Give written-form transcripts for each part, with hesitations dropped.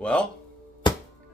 Well,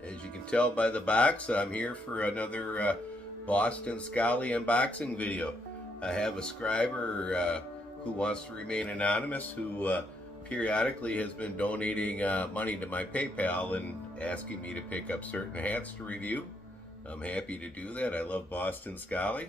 as you can tell by the box, I'm here for another Boston Scally unboxing video. I have a subscriber who wants to remain anonymous, who periodically has been donating money to my PayPal and asking me to pick up certain hats to review. I'm happy to do that. I love Boston Scally.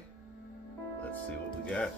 Let's see what we got.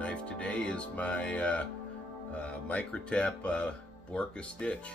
Knife today is my Microtap Borka Stitch.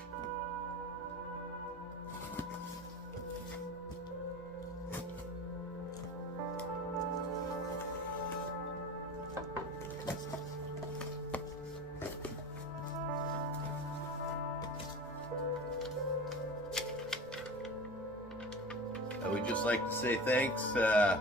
I would just like to say thanks to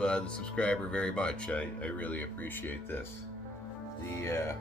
the subscriber very much. I really appreciate this. The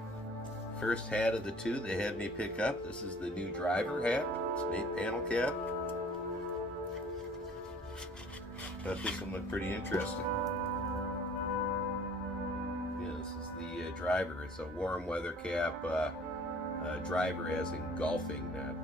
first hat of the two they had me pick up, this is the new driver hat. It's an 8-panel cap. Thought this one looked pretty interesting. Yeah, this is the driver. It's a warm weather cap. Driver as in golfing, not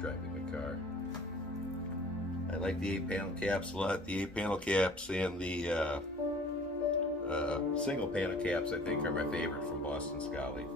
driving a car. I like the 8-panel caps a lot. The 8-panel caps and the single panel caps, I think, are my favorite from Boston Scally.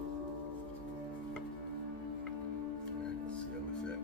Alright, let's see how we fit.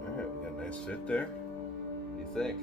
Alright, we got a nice fit there. What do you think?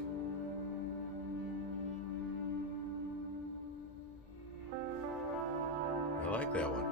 I like that one.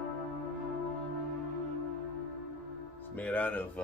It's made out of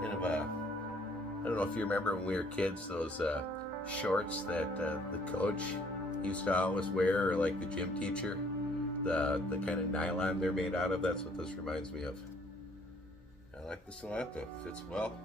kind of a, I don't know if you remember when we were kids, those shorts that the coach used to always wear, or like the gym teacher, the kind of nylon they're made out of. That's what this reminds me of. I like this a lot though. Fits well.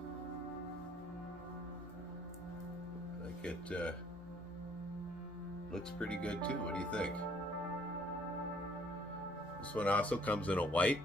I think it looks pretty good too. What do you think? This one also comes in a white.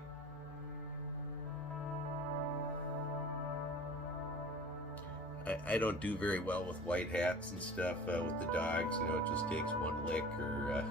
I don't do very well with white hats and stuff with the dogs. You know, it just takes one lick or,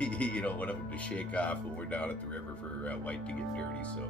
you know, one of them to shake off when we're down at the river for white to get dirty. So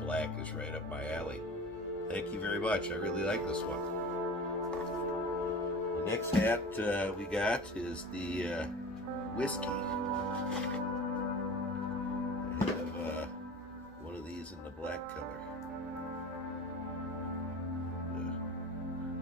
black is right up my alley. Thank you very much. I really like this one. The next hat we got is the whiskey. I have one of these in the black color.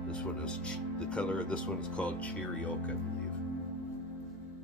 This one is, the color of this one is called Cherry Oak, I believe.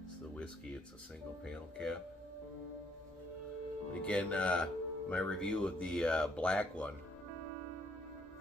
It's the whiskey, it's a single panel cap. And again, my review of the black one,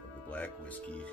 of the black whiskey,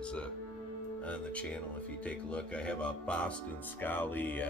is on the channel. If you take a look, I have a Boston Scally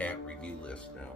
hat review list now.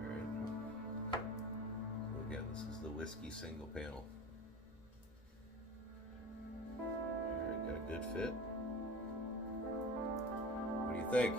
Alright. So again, this is the whiskey single panel. Good fit. What do you think?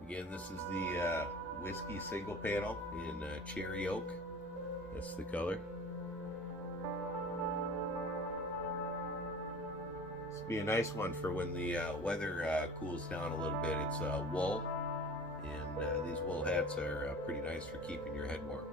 Again, this is the whiskey single panel in Cherry Oak. That's the color. This will be a nice one for when the weather cools down a little bit. It's wool, and these wool hats are pretty nice for keeping your head warm.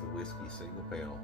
The whiskey single panel.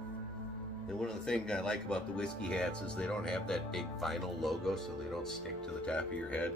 And one of the things I like about the whiskey hats is they don't have that big vinyl logo, so they don't stick to the top of your head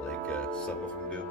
like some of them do.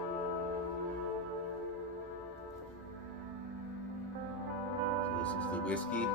So this is the whiskey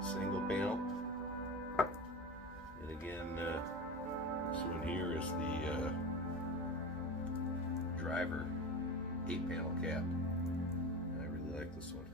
single panel. And again, this one here is the driver 8-panel cap. I really like this one.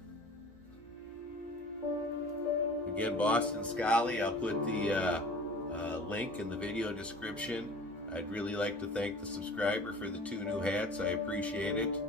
Again, Boston Scally, I'll put the link in the video description. I'd really like to thank the subscriber for the 2 new hats. I appreciate it.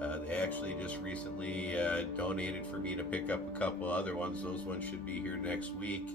They actually just recently donated for me to pick up a couple other ones. Those ones should be here next week,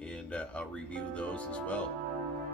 and I'll review those as well.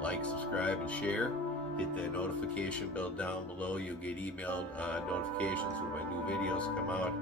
Like, subscribe, and share. Hit that notification bell down below. You'll get email notifications when my new videos come out.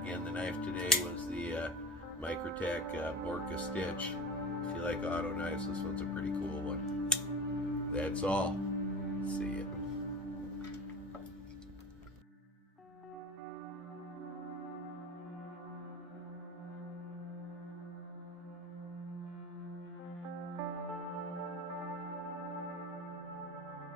Again, the knife today was the Microtech Borka stitch. If you like auto knives, this one's a pretty cool one. That's all. See ya.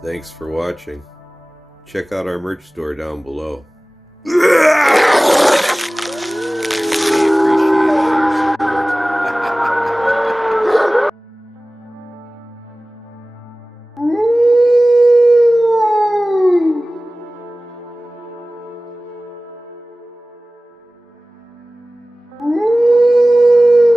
Thanks for watching. Check out our merch store down below.